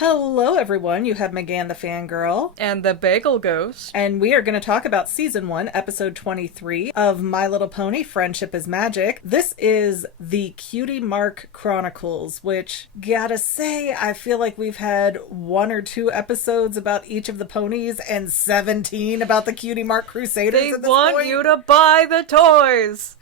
Hello everyone, you have Megan the Fangirl. And the Bagel Ghost. And we are going to talk about Season 1, Episode 23 of My Little Pony, Friendship is Magic. This is the Cutie Mark Chronicles, which, gotta say, I feel like we've had 1 or 2 episodes about each of the ponies and 17 about the Cutie Mark Crusaders They at this want point. you to buy the toys!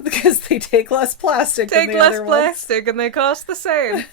Because they take less plastic than the other ones. Take less plastic and they cost the same.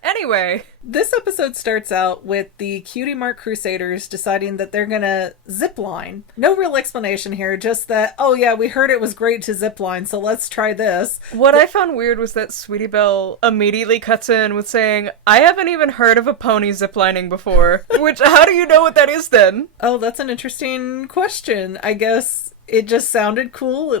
Anyway. This episode starts out with the Cutie Mark Crusaders deciding that they're gonna zipline. No real explanation here, just that, oh yeah, we heard it was great to zipline, so let's try this. What I found weird was that Sweetie Belle immediately cuts in with saying, I haven't even heard of a pony ziplining before. Which, how do you know what that is then? Oh, that's an interesting question. I guess it just sounded cool. It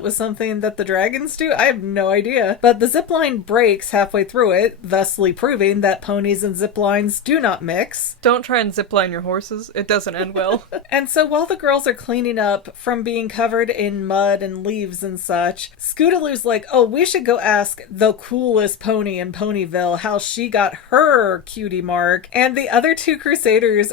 was something that the dragons do. I have no idea. But the zipline breaks halfway through it, thusly proving that ponies and ziplines do not mix. Don't try and zipline your horses. It doesn't end well. And so while the girls are cleaning up from being covered in mud and leaves and such, Scootaloo's like, oh, we should go ask the coolest pony in Ponyville how she got her cutie mark. And the other 2 Crusaders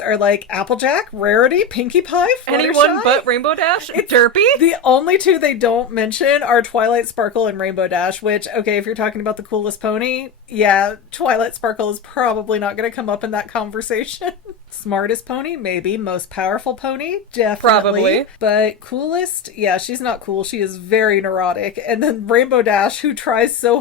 are like Applejack, Rarity, Pinkie Pie, Fluttershy. Anyone but Rainbow Dash? Derpy? The only 2 they don't mention are Twilight Sparkle and Rainbow Dash, which, okay, if you're talking about the coolest pony, yeah, Twilight Sparkle is probably not going to come up in that conversation. Smartest pony, maybe. Most powerful pony, definitely. Probably. But coolest, yeah, she's not cool. She is very neurotic. And then Rainbow Dash, who tries so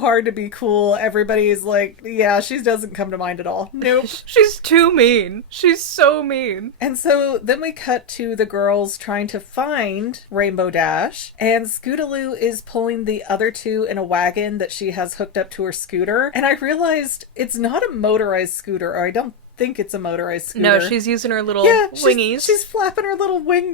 hard to be cool, everybody's like, yeah, she doesn't come to mind at all. Nope. She's too mean. She's so mean. And so then we cut to the girls trying to find Rainbow Dash, and Scootaloo is pulling the other 2 in a wagon that she has hooked up to her scooter. And I realized it's not a motorized scooter, or I don't think it's a motorized scooter. No, she's using her little wingies. She's flapping her little wing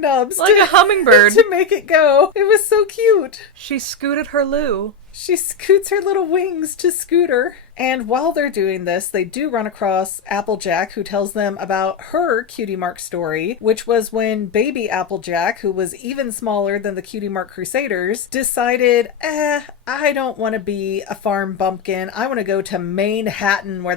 nubs. Like a hummingbird. To make it go. It was so cute. She scooted her loo. She scoots her little wings to Scooter. And while they're doing this, they do run across Applejack, who tells them about her Cutie Mark story, which was when baby Applejack, who was even smaller than the Cutie Mark Crusaders, decided, I don't want to be a farm bumpkin. I want to go to Manhattan, where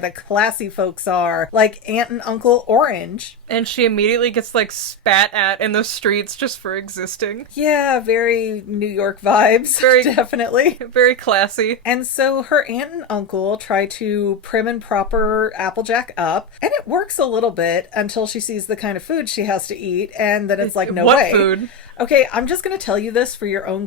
the classy folks are, like Aunt and Uncle Orange. And she immediately gets, like, spat at in the streets just for existing. Yeah, very New York vibes. Very definitely. Very classy. And so her aunt and uncle try to prim and proper Applejack up, and it works a little bit until she sees the kind of food she has to eat, and then it's like, no way. What food? Okay, I'm just going to tell you this for your own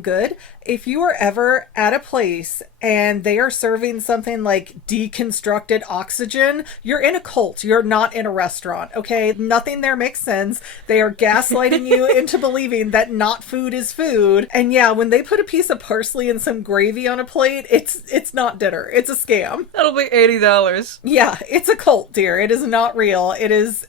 good. If you are ever at a place and they are serving something like deconstructed oxygen, you're in a cult. You're not in a restaurant, okay? Nothing there makes sense. They are gaslighting you into believing that not food is food. And yeah, when they put a piece of parsley and some gravy on a plate, it's not dinner. It's a scam. That'll be $80. Yeah, it's a cult, dear. It is not real. It is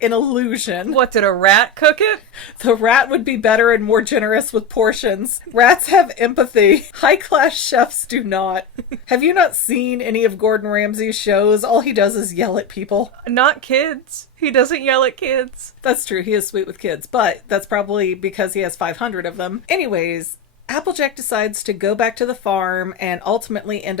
an illusion. What, did a rat cook it? The rat would be better and more generous with portions. Rats have empathy. High-class chefs do not. Have you not seen any of Gordon Ramsay's shows? All he does is yell at people. Not kids. He doesn't yell at kids. That's true. He is sweet with kids, but that's probably because he has 500 of them. Anyways, Applejack decides to go back to the farm and ultimately end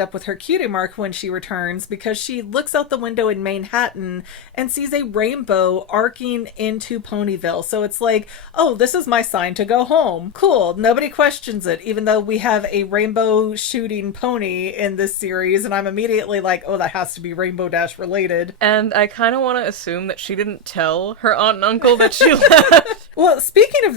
up with her cutie mark when she returns, because she looks out the window in Manhattan and sees a rainbow arcing into Ponyville. So it's like, oh, this is my sign to go home. Cool. Nobody questions it, even though we have a rainbow shooting pony in this series, and I'm immediately like, oh, that has to be Rainbow Dash related. And I kind of want to assume that she didn't tell her aunt and uncle that she left. Well, speaking of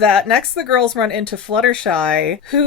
that, next the girls run into Fluttershy, who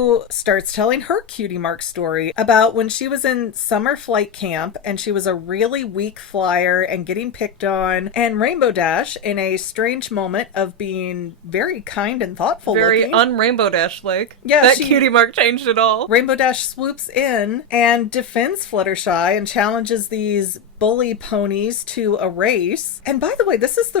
starts telling her cutie mark story about when she was in summer flight camp and she was a really weak flyer and getting picked on, and Rainbow Dash, in a strange moment of being very kind and thoughtful very looking. un-Rainbow Dash-like. Yeah, that cutie mark changed it all. Rainbow Dash swoops in and defends Fluttershy and challenges these bully ponies to a race. And by the way, this is the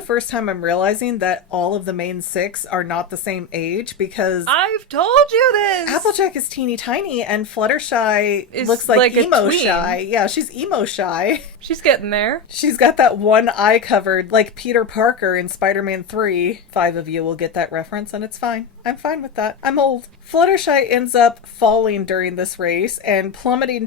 first time I'm realizing that all of the main 6 are not the same age, because I've told you this! Applejack is teeny tiny and Fluttershy Looks looks like a emo tween. shy. Yeah, she's emo shy. She's getting there. She's got that one eye covered like Peter Parker in Spider-Man 3. 5 of you will get that reference and it's fine. I'm fine with that. I'm old. Fluttershy ends up falling during this race and plummeting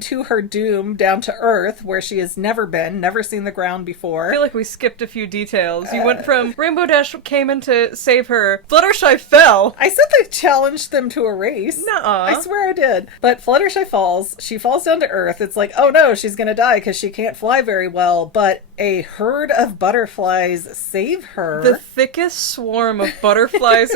to her doom down to Earth, where she has never been, never seen the ground before. I feel like we skipped a few details. You went from Rainbow Dash came in to save her, Fluttershy fell! I said they challenged them to a race. Nuh-uh. I swear I did. But Fluttershy falls. She falls down to Earth. It's like, oh no, she's gonna die because she can't fly very well. But a herd of butterflies save her. The thickest swarm of butterflies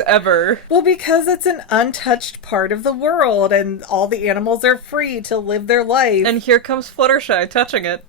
ever. Well, because it's an untouched part of the world and all the animals are free to live their life. And here comes Fluttershy touching it.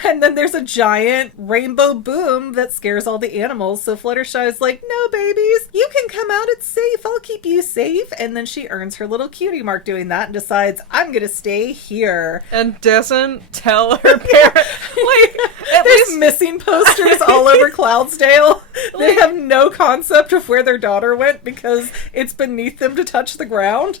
And then there's a giant rainbow boom that scares all the animals. So Fluttershy's like, no, babies, you can come out. It's safe. I'll keep you safe. And then she earns her little cutie mark doing that and decides, I'm going to stay here. And doesn't tell her parents. Like, there's missing posters all over Cloudsdale. They have no concept of where their daughter went because it's beneath them to touch the ground.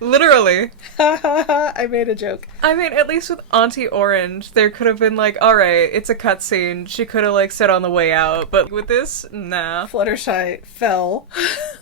Literally. Ha ha ha, I made a joke. I mean, at least with Auntie Orange, there could have been like, alright, it's a cutscene. She could have like said on the way out. But with this, nah. Fluttershy fell.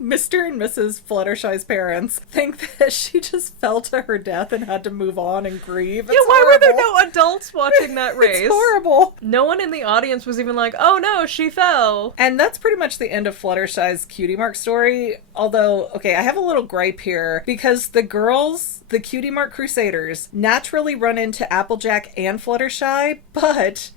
Mr. and Mrs. Fluttershy's parents think that she just fell to her death and had to move on and grieve. Yeah, why were there no adults watching that race? It's horrible. No one in the audience was even like, oh no, she fell. And that's pretty much the end of Fluttershy's Cutie Mark story. Although, okay, I have a little gripe here because the girls, the Cutie Mark Crusaders, naturally run into Applejack and Fluttershy, but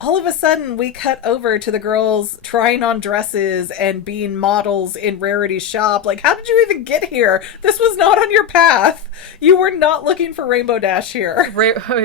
all of a sudden we cut over to the girls trying on dresses and being models in Rarity's shop. Like, how did you even get here? This was not on your path. You were not looking for Rainbow Dash here.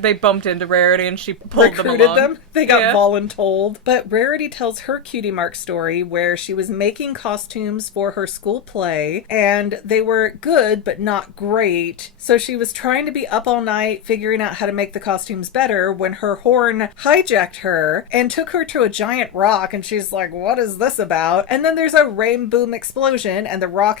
They bumped into Rarity and she pulled them along. They got voluntold. But Rarity tells her Cutie Mark story where she was making costumes for her school play and they were good but not great. So she was trying to be up all night figuring out how to make the costumes better when her horn hijacked her and took her to a giant rock and she's like, what is this about? And then there's a rain boom explosion and the rock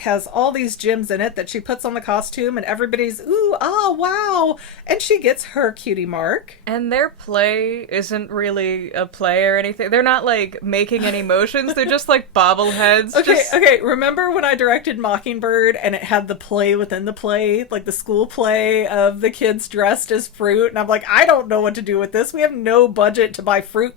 has all these gems in it that she puts on the costume and everybody's ooh, ah, wow. And she gets her Cutie Mark. And their play isn't really a play or anything. They're not like making any motions. They're just like bobbleheads. Okay. Remember when I directed Mockingbird and it had the play within the play, like the school play of the kids dressed as fruit? And I'm like, I don't know what to do with this. We have no budget to buy fruit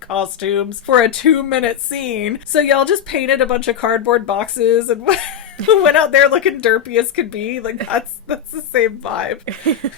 costumes for a 2-minute scene. So y'all just painted a bunch of cardboard boxes and went out there looking derpy as could be. Like, that's the same vibe.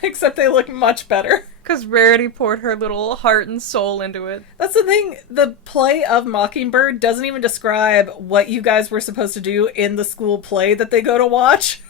Except they look much better. Because Rarity poured her little heart and soul into it. That's the thing. The play of Mockingbird doesn't even describe what you guys were supposed to do in the school play that they go to watch.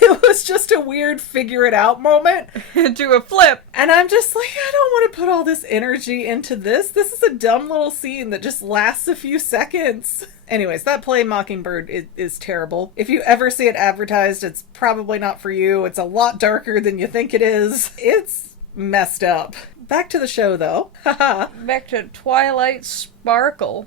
It was just a weird figure it out moment. Do a flip. And I'm just like, I don't want to put all this energy into this. This is a dumb little scene that just lasts a few seconds. Anyways, that play Mockingbird is terrible. If you ever see it advertised, it's probably not for you. It's a lot darker than you think it is. It's messed up. Back to the show, though. Back to Twilight Sparkle.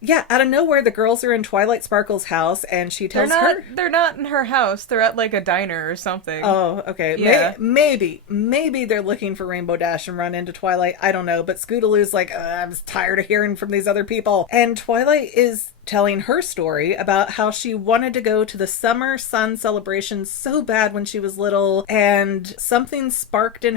Yeah, out of nowhere, the girls are in Twilight Sparkle's house, and she tells her... They're not in her house. They're at, like, a diner or something. Oh, okay. Yeah. Maybe they're looking for Rainbow Dash and run into Twilight. I don't know. But Scootaloo's like, I'm tired of hearing from these other people. And Twilight is telling her story about how she wanted to go to the summer sun celebration so bad when she was little, and something sparked in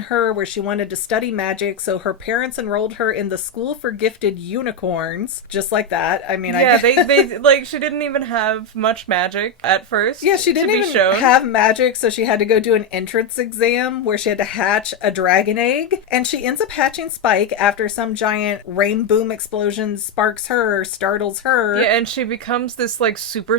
her where she wanted to study magic, so her parents enrolled her in the School for Gifted Unicorns. Just like that. I mean, yeah, they like, she didn't even have much magic at first. Yeah, she didn't even have magic, so she had to go do an entrance exam where she had to hatch a dragon egg, and she ends up hatching Spike after some giant rain boom explosion sparks her, startles her. Yeah, and she becomes this, like, Super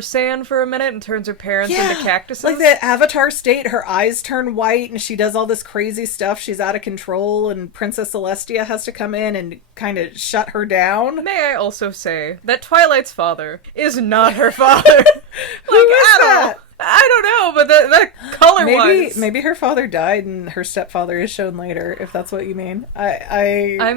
Saiyan for a minute and turns her parents into cactuses. Like the Avatar state, her eyes turn white and she does all this crazy stuff. She's out of control and Princess Celestia has to come in and kind of shut her down. May I also say that Twilight's father is not her father. Like, who is that? I don't know, but that color-wise... Maybe her father died and her stepfather is shown later, if that's what you mean. I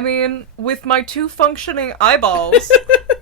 mean, with my 2 functioning eyeballs,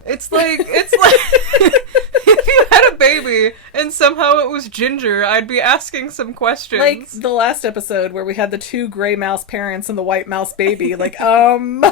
it's like if you had a baby and somehow it was Ginger, I'd be asking some questions. Like the last episode where we had the 2 gray mouse parents and the white mouse baby. Like, question?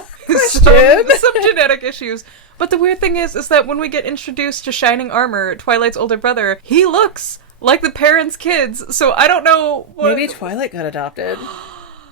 Some genetic issues. But the weird thing is that when we get introduced to Shining Armor, Twilight's older brother, he looks like the parents' kids, so I don't know what... Maybe Twilight got adopted.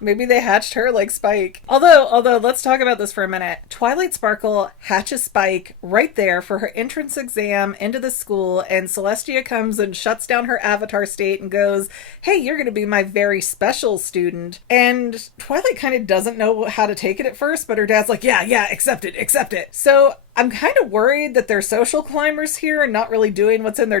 Maybe they hatched her like Spike. Although, let's talk about this for a minute. Twilight Sparkle hatches Spike right there for her entrance exam into the school, and Celestia comes and shuts down her avatar state and goes, hey, you're going to be my very special student. And Twilight kind of doesn't know how to take it at first, but her dad's like, yeah, accept it. So I'm kind of worried that they're social climbers here and not really doing what's in their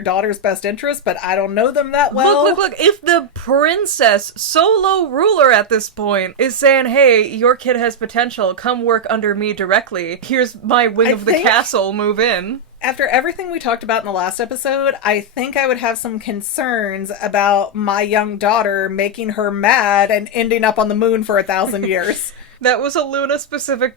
daughter's best interest, but I don't know them that well. Look. If the princess solo ruler at this point is saying, hey, your kid has potential, come work under me directly. Here's my wing of the castle, move in. After everything we talked about in the last episode, I think I would have some concerns about my young daughter making her mad and ending up on the moon for 1,000 years. That was a Luna-specific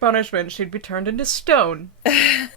punishment. She'd be turned into stone.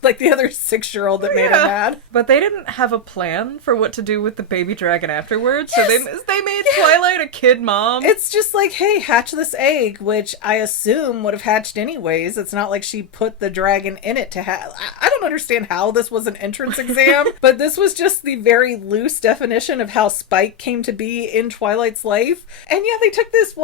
Like the other 6-year-old that made her mad. But they didn't have a plan for what to do with the baby dragon afterwards, yes. So they made Twilight a kid mom. It's just like, hey, hatch this egg, which I assume would have hatched anyways. It's not like she put the dragon in it to hatch. I don't understand how this was an entrance exam, but this was just the very loose definition of how Spike came to be in Twilight's life. And yeah, they took this,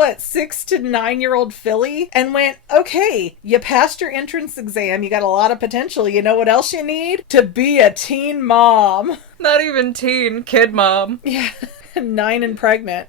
6 to 9-year-old filly and went, okay, you passed your entrance exam, you got a lot of potential, you know what else you need? To be a teen mom. Not even teen, kid mom. Yeah, 9 and pregnant.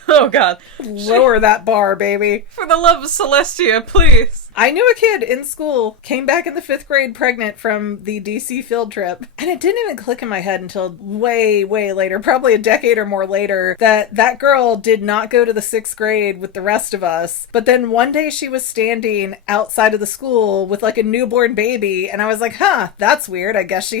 Oh god. Lower that bar, baby. For the love of Celestia, please. I knew a kid in school, came back in the 5th grade pregnant from the DC field trip, and it didn't even click in my head until way, way later, probably a decade or more later, that girl did not go to the 6th grade with the rest of us, but then one day she was standing outside of the school with like a newborn baby, and I was like, that's weird, I guess she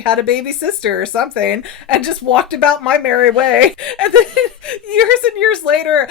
had a baby sister or something, and just walked about my merry way, and then years and years later,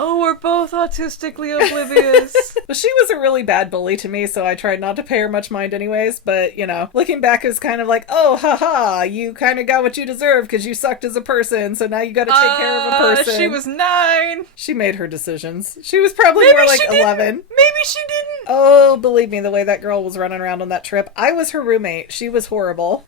Oh, we're both autistically oblivious. Well, she was a really bad bully to me, so I tried not to pay her much mind anyways, but, looking back is kind of like, oh, haha, you kind of got what you deserve because you sucked as a person, so now you got to take care of a person. She was 9. She made her decisions. She was probably more like 11. Maybe she didn't. Oh, believe me, the way that girl was running around on that trip, I was her roommate. She was horrible.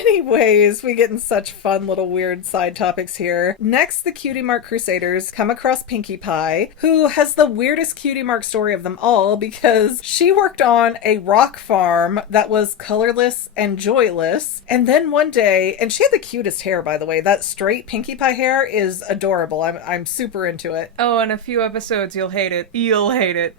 Anyways, we get in such fun little weird side topics here. Next, the Cutie Mark Crusaders come across Pinkie Pie, who has the weirdest Cutie Mark story of them all because she worked on a rock farm that was colorless and joyless. And then one day, and she had the cutest hair, by the way. That straight Pinkie Pie hair is adorable. I'm super into it. Oh, in a few episodes, you'll hate it. You'll hate it.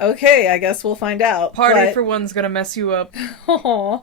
Okay, I guess we'll find out. Party for one's gonna mess you up.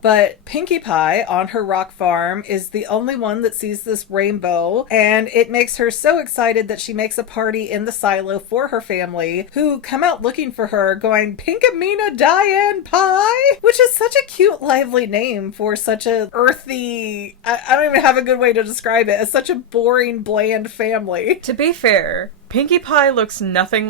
But Pinkie Pie on her rock farm is the only one that sees this rainbow, and it makes her so excited that she makes a party in the silo for her family, who come out looking for her going, Pinkamena Diane Pie, which is such a cute, lively name for such a earthy, I don't even have a good way to describe it, as such a boring, bland family. To be fair, Pinkie Pie looks nothing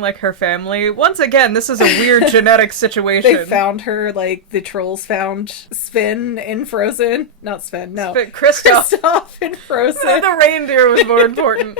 like her family. Once again, this is a weird genetic situation. They found her like the trolls found Sven in Frozen. Not Sven, no. Kristoff in Frozen. The reindeer was more important.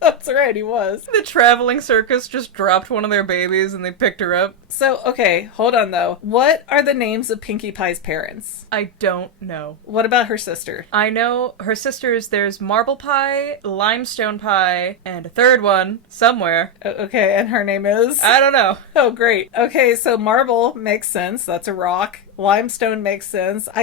That's right, he was. The traveling circus just dropped one of their babies and they picked her up. So, okay, hold on though. What are the names of Pinkie Pie's parents? I don't know. What about her sister? I know her sisters, there's Marble Pie, Limestone Pie, and a third one somewhere. Okay, and her name is? I don't know. Oh, great. Okay, so Marble makes sense. That's a rock. Limestone makes sense. I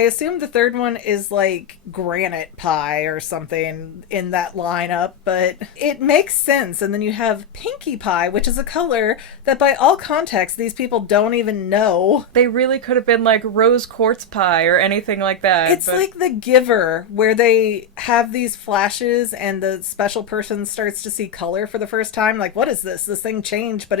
assume the third one is like Granite Pie or something in that lineup, but it makes sense. And then you have Pinkie Pie, which is a color that by all context these people don't even know. They really could have been like Rose Quartz Pie or anything like that. It's like The Giver, where they have these flashes and the special person starts to see color for the first time. Like, what is this? This thing changed, but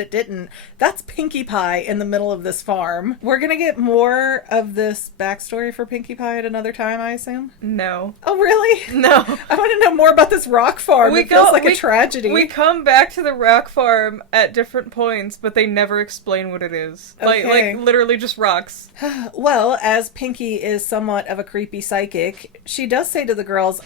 it didn't. That's Pinkie Pie in the middle of this farm. We're gonna get more of this backstory for Pinkie Pie at another time, I assume? No. Oh, really? No. I want to know more about this rock farm. It feels like a tragedy. We come back to the rock farm at different points, but they never explain what it is. Okay. Like literally just rocks. Well, as Pinkie is somewhat of a creepy psychic, she does say to the girls,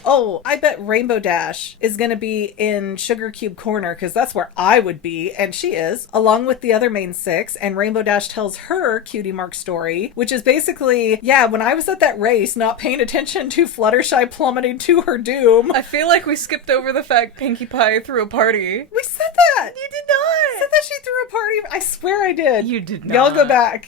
oh, I bet Rainbow Dash is going to be in Sugar Cube Corner, because that's where I would be, and she is, along with the other main 6, and Rainbow Dash tells her Cutie Mark story, which is basically, yeah, when I was at that race, not paying attention to Fluttershy plummeting to her doom. I feel like we skipped over the fact Pinkie Pie threw a party. We said that! You did not! I said that she threw a party. I swear I did. You did not. Y'all go back.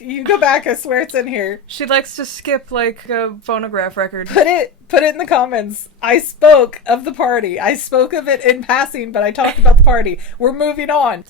You go back. I swear it's in here. She likes to skip like a phonograph record. Put it in the comments. I spoke of the party. I spoke of it in passing, but I talked about the party. We're moving on.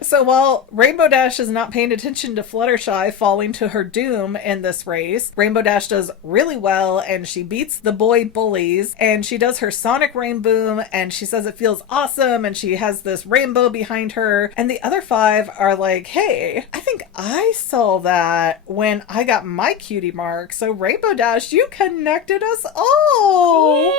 So while Rainbow Dash is not paying attention to Fluttershy falling to her doom in this race, Rainbow Dash does really well and she beats the boy bullies and she does her sonic rainboom and she says it feels awesome and she has this rainbow behind her and the other 5 are like, hey, I think I saw that when I got my cutie mark. So Rainbow Dash, you connected us all. Yeah.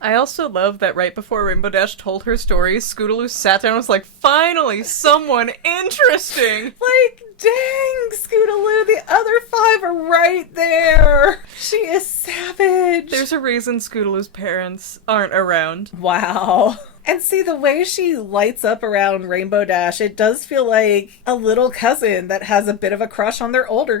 I also love that right before Rainbow Dash told her story, Scootaloo sat down and was like, finally, someone interesting! Like, dang, Scootaloo, the other 5 are right there. She is savage. There's a reason Scootaloo's parents aren't around. Wow. And see, the way she lights up around Rainbow Dash, it does feel like a little cousin that has a bit of a crush on their older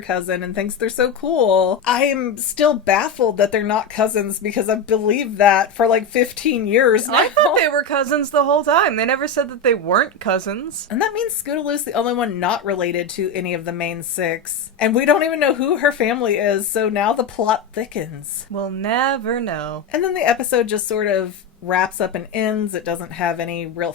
cousin and thinks they're so cool. I'm still baffled that they're not cousins because I've believed that for like 15 years now. I thought they were cousins the whole time. They never said that they weren't cousins. And that means Scootaloo's the only one not related to any of the main 6. And we don't even know who her family is, so now the plot thickens. We'll never know. And then the episode just sort of wraps up and ends. It doesn't have any real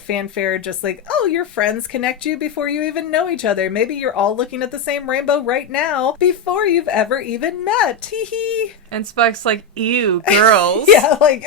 fanfare, just like, oh, your friends connect you before you even know each other. Maybe you're all looking at the same rainbow right now before you've ever even met. Tee hee. And Spike's like, ew, girls. Yeah, like,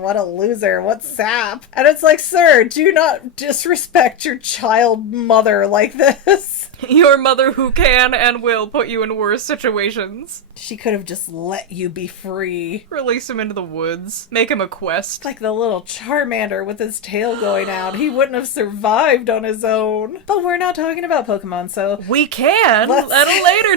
what a loser. What sap. And it's like, sir, do not disrespect your child mother like this. Your mother who can and will put you in worse situations. She could have just let you be free. Release him into the woods. Make him a quest. Like the little Charmander with his tail going out. He wouldn't have survived on his own. But we're not talking about Pokemon, so... We can at a later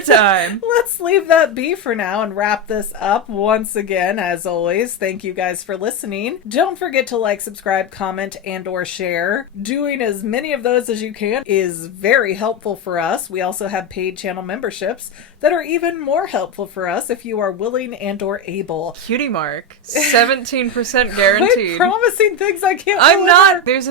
time. Let's leave that be for now and wrap this up. Once again, as always, thank you guys for listening. Don't forget to like, subscribe, comment, and or share. Doing as many of those as you can is very helpful for us. We also have paid channel memberships that are even more helpful for us if you are willing and or able. Cutie Mark. 17% guaranteed. I'm promising things I can't I'm deliver. not. There's a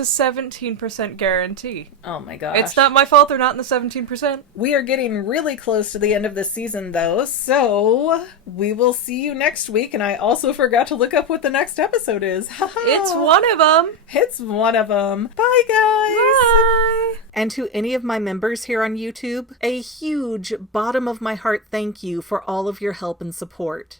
17% guarantee. Oh my gosh. It's not my fault they're not in the 17%. We are getting really close to the end of the season though, so we will see you next week. And I also forgot to look up what the next episode is. It's one of them. It's one of them. Bye guys. Bye. And to any of my members here on YouTube, a huge bottom of my heart thank you for all of your help and support.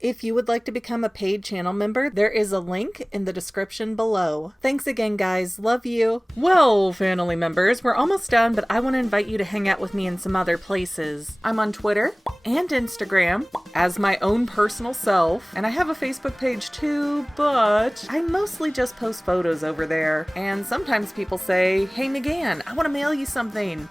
If you would like to become a paid channel member, there is a link in the description below. Thanks again, guys. Love you. Well, family members, we're almost done, but I want to invite you to hang out with me in some other places. I'm on Twitter and Instagram as my own personal self, and I have a Facebook page too, but I mostly just post photos over there. And sometimes people say, hey McGann, I want to mail you something.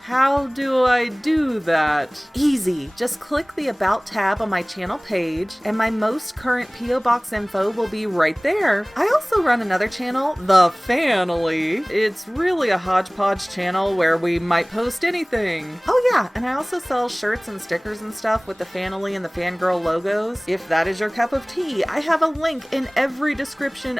How do I do that? Easy. Just click the About tab on my channel page and my most current P.O. Box info will be right there. I also run another channel, The Family. It's really a hodgepodge channel where we might post anything. Oh yeah, and I also sell shirts and stickers and stuff with the Family and the Fangirl logos. If that is your cup of tea, I have a link in every description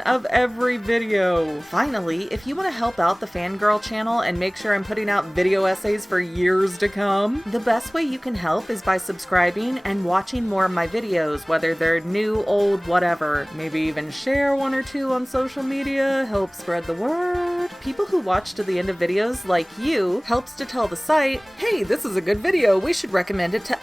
of every video. Finally, if you want to help out the Fangirl channel and make sure I'm putting out video essays for years to come, the best way you can help is by subscribing and watching more of my videos, whether they're new, old, whatever. Maybe even share one or two on social media, help spread the word. People who watch to the end of videos, like you, helps to tell the site, hey, this is a good video, we should recommend it to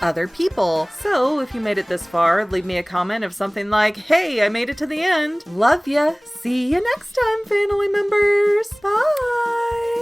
other people. So if you made it this far, leave me a comment of something like, hey, I made it to the end. Love ya. See you next time, family members. Bye.